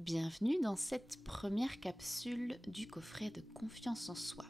Bienvenue dans cette première capsule du coffret de confiance en soi.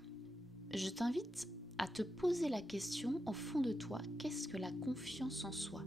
Je t'invite à te poser la question au fond de toi, qu'est-ce que la confiance en soi ?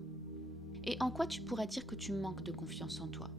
Et en quoi tu pourrais dire que tu manques de confiance en toi ?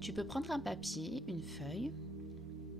Tu peux prendre un papier, une feuille,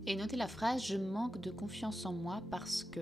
et noter la phrase « Je manque de confiance en moi parce que… »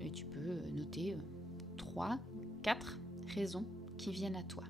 Et tu peux noter 3, 4 raisons qui viennent à toi.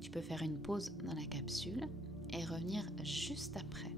Tu peux faire une pause dans la capsule et revenir juste après.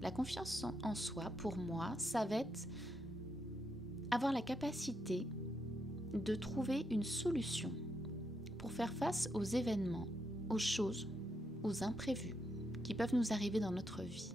La confiance en soi, pour moi, ça va être avoir la capacité de trouver une solution pour faire face aux événements, aux choses, aux imprévus qui peuvent nous arriver dans notre vie.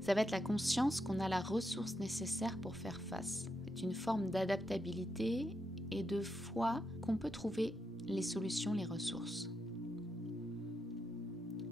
Ça va être la conscience qu'on a la ressource nécessaire pour faire face. C'est une forme d'adaptabilité et de foi qu'on peut trouver les solutions, les ressources.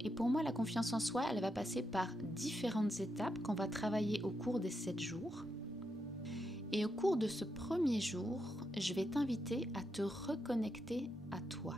Et pour moi, la confiance en soi, elle va passer par différentes étapes qu'on va travailler au cours des 7 jours. Et au cours de ce premier jour, je vais t'inviter à te reconnecter à toi,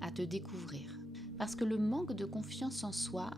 à te découvrir. Parce que le manque de confiance en soi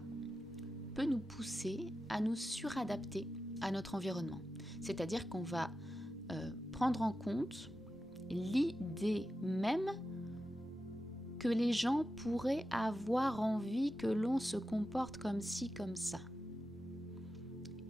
peut nous pousser à nous suradapter à notre environnement. C'est-à-dire qu'on va prendre en compte l'idée même que les gens pourraient avoir envie que l'on se comporte comme ci, comme ça.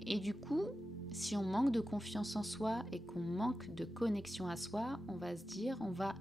Et du coup, si on manque de confiance en soi et qu'on manque de connexion à soi, on va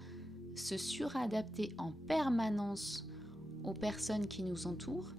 se suradapter en permanence aux personnes qui nous entourent.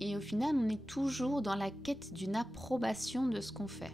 Et au final, on est toujours dans la quête d'une approbation de ce qu'on fait.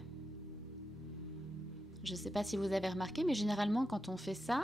Je ne sais pas si vous avez remarqué, mais généralement, quand on fait ça,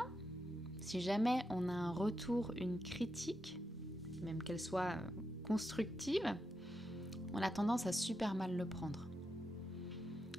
si jamais on a un retour, une critique, même qu'elle soit constructive, on a tendance à super mal le prendre.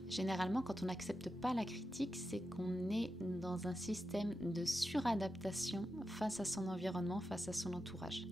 Généralement, quand on n'accepte pas la critique, c'est qu'on est dans un système de suradaptation face à son environnement, face à son entourage.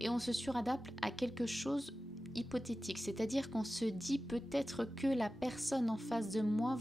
Et on se suradapte à quelque chose hypothétique, c'est-à-dire qu'on se dit peut-être que la personne en face de moi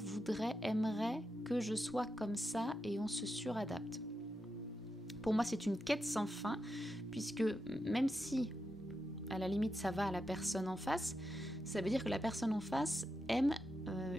aimerait que je sois comme ça, et on se suradapte. Pour moi, c'est une quête sans fin, puisque même si à la limite ça va à la personne en face, ça veut dire que la personne en face aime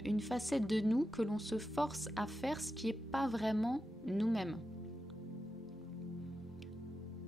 une facette de nous que l'on se force à faire, ce qui n'est pas vraiment nous-mêmes.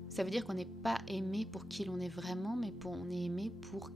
Ça veut dire qu'on n'est pas aimé pour qui l'on est vraiment, mais on est aimé pour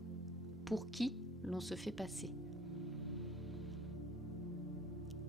qui l'on se fait passer.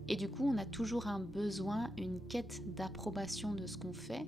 Et du coup, on a toujours un besoin, une quête d'approbation de ce qu'on fait,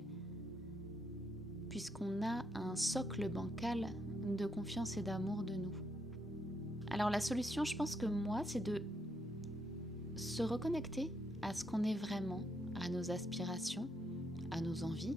puisqu'on a un socle bancal de confiance et d'amour de nous. Alors la solution, je pense que moi, c'est de se reconnecter à ce qu'on est vraiment, à nos aspirations, à nos envies,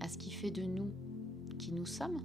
à ce qui fait de nous qui nous sommes,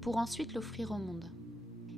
pour ensuite l'offrir au monde.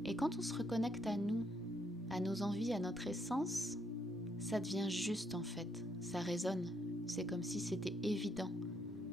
Et quand on se reconnecte à nous, à nos envies, à notre essence, ça devient juste en fait, ça résonne, c'est comme si c'était évident,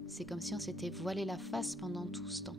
c'est comme si on s'était voilé la face pendant tout ce temps.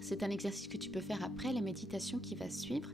C'est un exercice que tu peux faire après la méditation qui va suivre.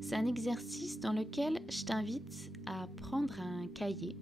C'est un exercice dans lequel je t'invite à prendre un cahier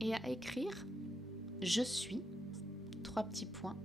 et à écrire « Je suis », 3 petits points,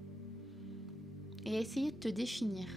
et à essayer de te définir.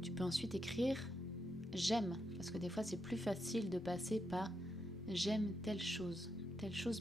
Tu peux ensuite écrire « J'aime », parce que des fois c'est plus facile de passer par « J'aime telle chose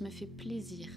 me fait plaisir ».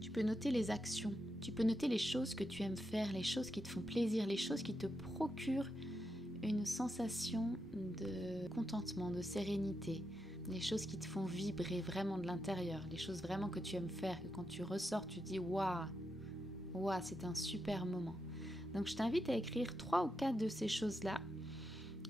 Tu peux noter les actions, tu peux noter les choses que tu aimes faire, les choses qui te font plaisir, les choses qui te procurent une sensation de contentement, de sérénité, les choses qui te font vibrer vraiment de l'intérieur, les choses vraiment que tu aimes faire, que quand tu ressors, tu te dis « Waouh, c'est un super moment ». Donc je t'invite à écrire 3 ou 4 de ces choses-là.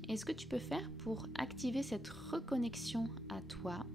Et ce que tu peux faire pour activer cette reconnexion à toi,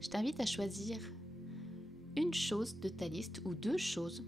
je t'invite à choisir une chose de ta liste ou 2 choses,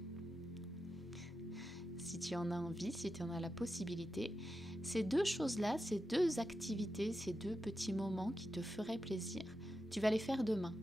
si tu en as envie, si tu en as la possibilité. Ces 2 choses-là, ces 2 activités, ces 2 petits moments qui te feraient plaisir, tu vas les faire demain.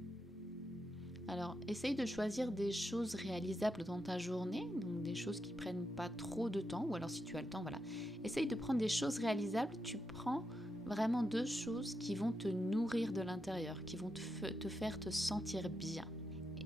Alors, essaye de choisir des choses réalisables dans ta journée, donc des choses qui prennent pas trop de temps, ou alors si tu as le temps, voilà. Essaye de prendre des choses réalisables, tu prends Vraiment 2 choses qui vont te nourrir de l'intérieur, qui vont te faire te sentir bien.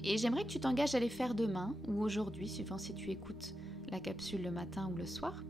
Et j'aimerais que tu t'engages à les faire demain ou aujourd'hui, suivant si tu écoutes la capsule le matin ou le soir.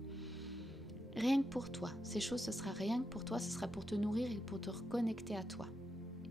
Rien que pour toi. Ces choses, ce sera rien que pour toi, ce sera pour te nourrir et pour te reconnecter à toi.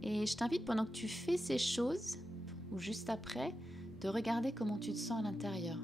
Et je t'invite pendant que tu fais ces choses, ou juste après, de regarder comment tu te sens à l'intérieur.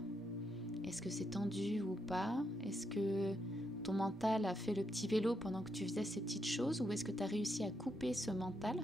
Est-ce que c'est tendu ou pas? Est-ce que ton mental a fait le petit vélo pendant que tu faisais ces petites choses ou est-ce que tu as réussi à couper ce mental?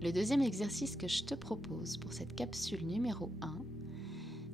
Le deuxième exercice que je te propose pour cette capsule numéro 1,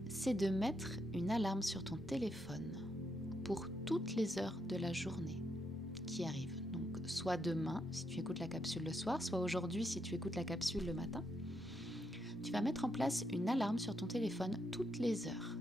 c'est de mettre une alarme sur ton téléphone pour toutes les heures de la journée qui arrivent. Donc soit demain si tu écoutes la capsule le soir, soit aujourd'hui si tu écoutes la capsule le matin. Tu vas mettre en place une alarme sur ton téléphone toutes les heures.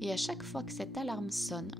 Et à chaque fois que cette alarme sonne,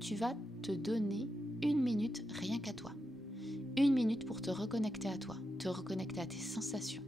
tu vas te donner 1 minute rien qu'à toi. 1 minute pour te reconnecter à toi, te reconnecter à tes sensations.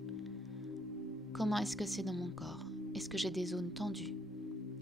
Comment est-ce que c'est dans mon corps? Est-ce que j'ai des zones tendues?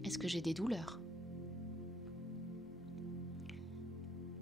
Est-ce que j'ai des douleurs?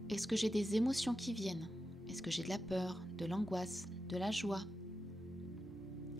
Est-ce que j'ai des émotions qui viennent? Est-ce que j'ai de la peur, de l'angoisse, de la joie?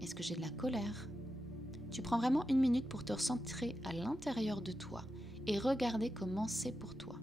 Est-ce que j'ai de la colère? Tu prends vraiment 1 minute pour te recentrer à l'intérieur de toi et regarder comment c'est pour toi.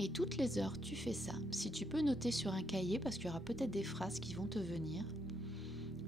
Et toutes les heures, tu fais ça. Si tu peux noter sur un cahier, parce qu'il y aura peut-être des phrases qui vont te venir,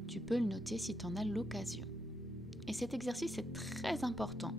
tu peux le noter si tu en as l'occasion. Et cet exercice est très important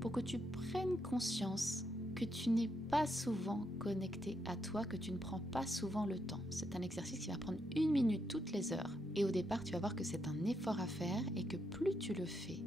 pour que tu prennes conscience que tu n'es pas souvent connecté à toi, que tu ne prends pas souvent le temps. C'est un exercice qui va prendre 1 minute toutes les heures. Et au départ, tu vas voir que c'est un effort à faire et que plus tu le fais,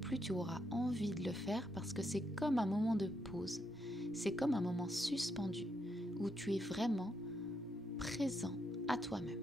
plus tu auras envie de le faire parce que c'est comme un moment de pause. C'est comme un moment suspendu où tu es vraiment présent à toi-même.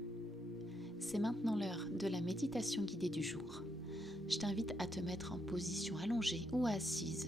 C'est maintenant l'heure de la méditation guidée du jour. Je t'invite à te mettre en position allongée ou assise,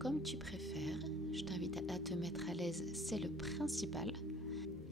comme tu préfères. Je t'invite à te mettre à l'aise, c'est le principal.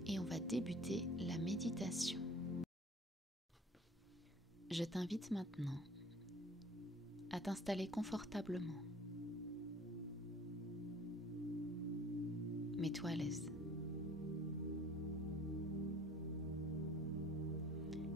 Et on va débuter la méditation. Je t'invite maintenant à t'installer confortablement. Mets-toi à l'aise.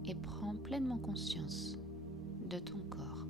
Et prends pleinement conscience de ton corps.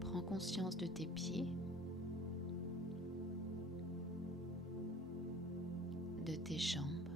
Prends conscience de tes pieds, de tes jambes,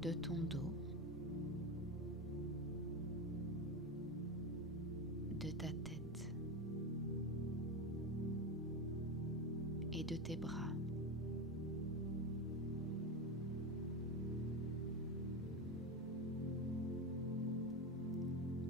de ton dos, de ta tête et de tes bras.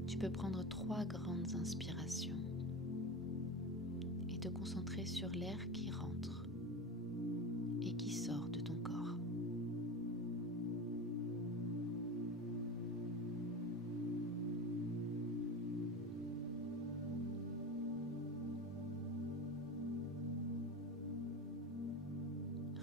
Tu peux prendre 3 grandes inspirations et te concentrer sur l'air qui rentre et qui sort de ton corps.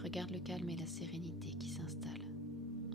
Regarde le calme et la sérénité qui s'installent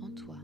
en toi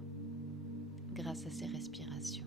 grâce à ces respirations.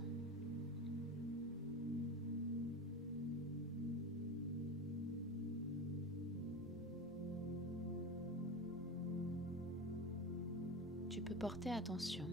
Tu peux porter attention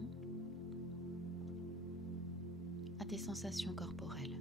à tes sensations corporelles.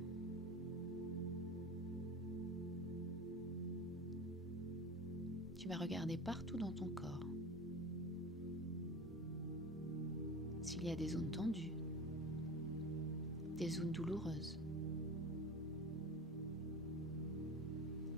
Tu vas regarder partout dans ton corps s'il y a des zones tendues, des zones douloureuses.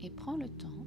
Et prends le temps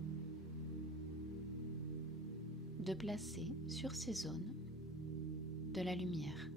de placer sur ces zones de la lumière.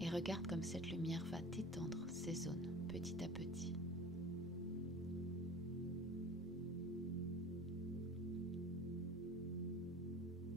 Et regarde comme cette lumière va détendre ces zones petit à petit.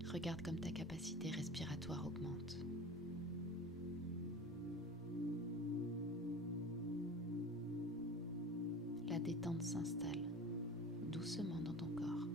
Regarde comme ta capacité respiratoire augmente. La détente s'installe doucement dans ton corps.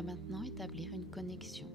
vas maintenant établir une connexion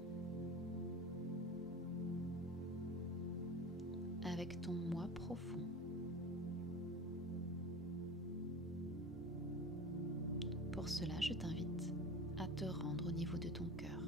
avec ton moi profond. Pour cela, je t'invite à te rendre au niveau de ton cœur.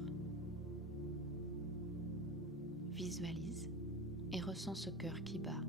Visualise et ressens ce cœur qui bat,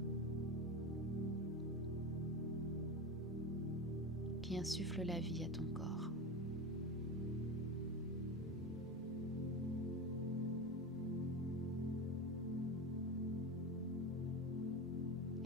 qui insuffle la vie à ton corps.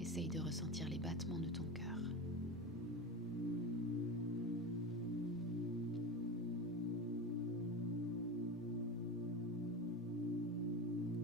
Essaye de ressentir les battements de ton cœur.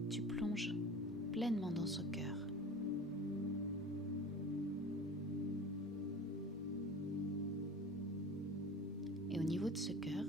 Tu plonges pleinement dans ce cœur. Et au niveau de ce cœur,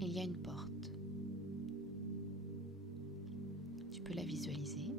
il y a une porte. Tu peux la visualiser.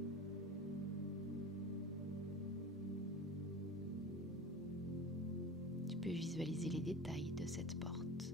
Tu peux visualiser les détails de cette porte.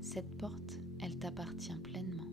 Cette porte, elle t'appartient pleinement.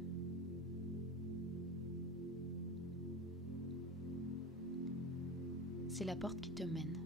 C'est la porte qui te mène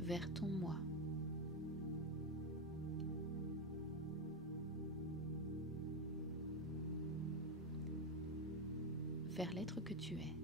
vers ton moi. Vers l'être que tu es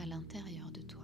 à l'intérieur de toi.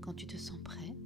Quand tu te sens prêt,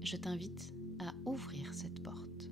je t'invite à ouvrir cette porte.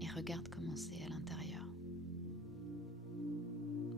Et regarde comment c'est à l'intérieur.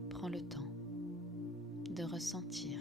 Prends le temps de ressentir,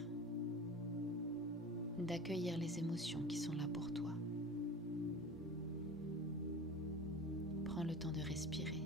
d'accueillir les émotions qui sont là pour toi. Prends le temps de respirer.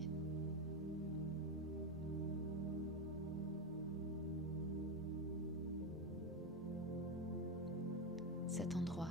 Cet endroit,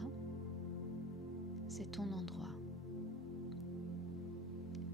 c'est ton endroit.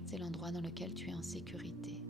C'est l'endroit dans lequel tu es en sécurité.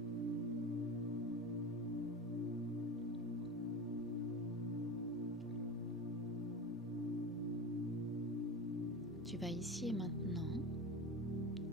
Tu vas ici et maintenant,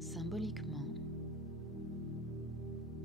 symboliquement,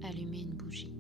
allumer une bougie.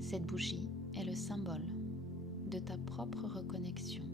Cette bougie est le symbole de ta propre reconnexion.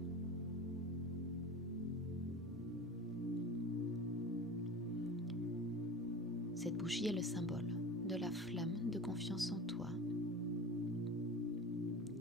Cette bougie est le symbole de la flamme de confiance en toi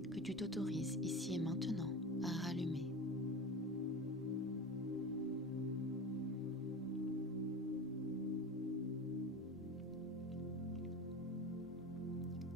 que tu t'autorises ici et maintenant à rallumer.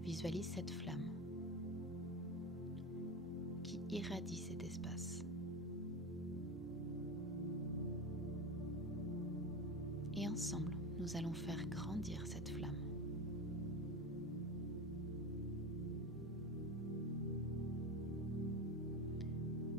Visualise cette flamme qui irradie cet espace. Et ensemble, nous allons faire grandir cette flamme.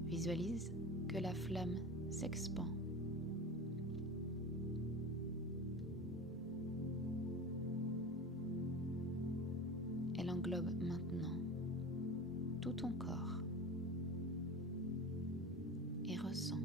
Visualise que la flamme s'expand. Elle englobe maintenant tout ton corps et ressent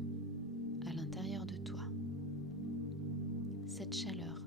à l'intérieur de toi cette chaleur,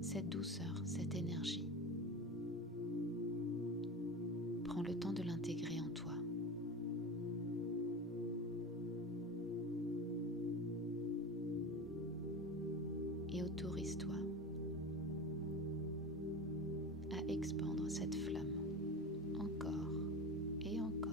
cette douceur, cette énergie. Prends le temps de l'intégrer en toi. Et autorise-toi à expandre cette flamme encore et encore.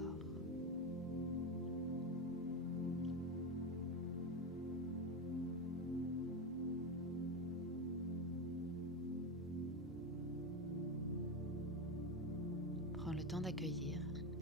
Prends le temps d'accueillir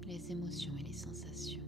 les émotions et les sensations.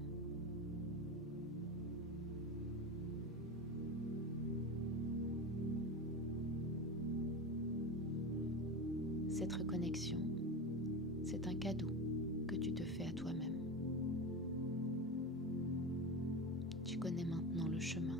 Cette reconnexion, c'est un cadeau que tu te fais à toi-même. Tu connais maintenant le chemin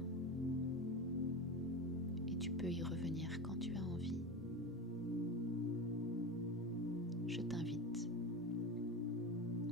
et tu peux y revenir quand tu as envie. Je t'invite,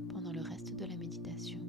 pendant le reste de la méditation,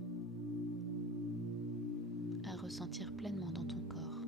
à ressentir pleinement dans ton corps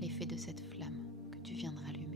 l'effet de cette flamme que tu viens de rallumer.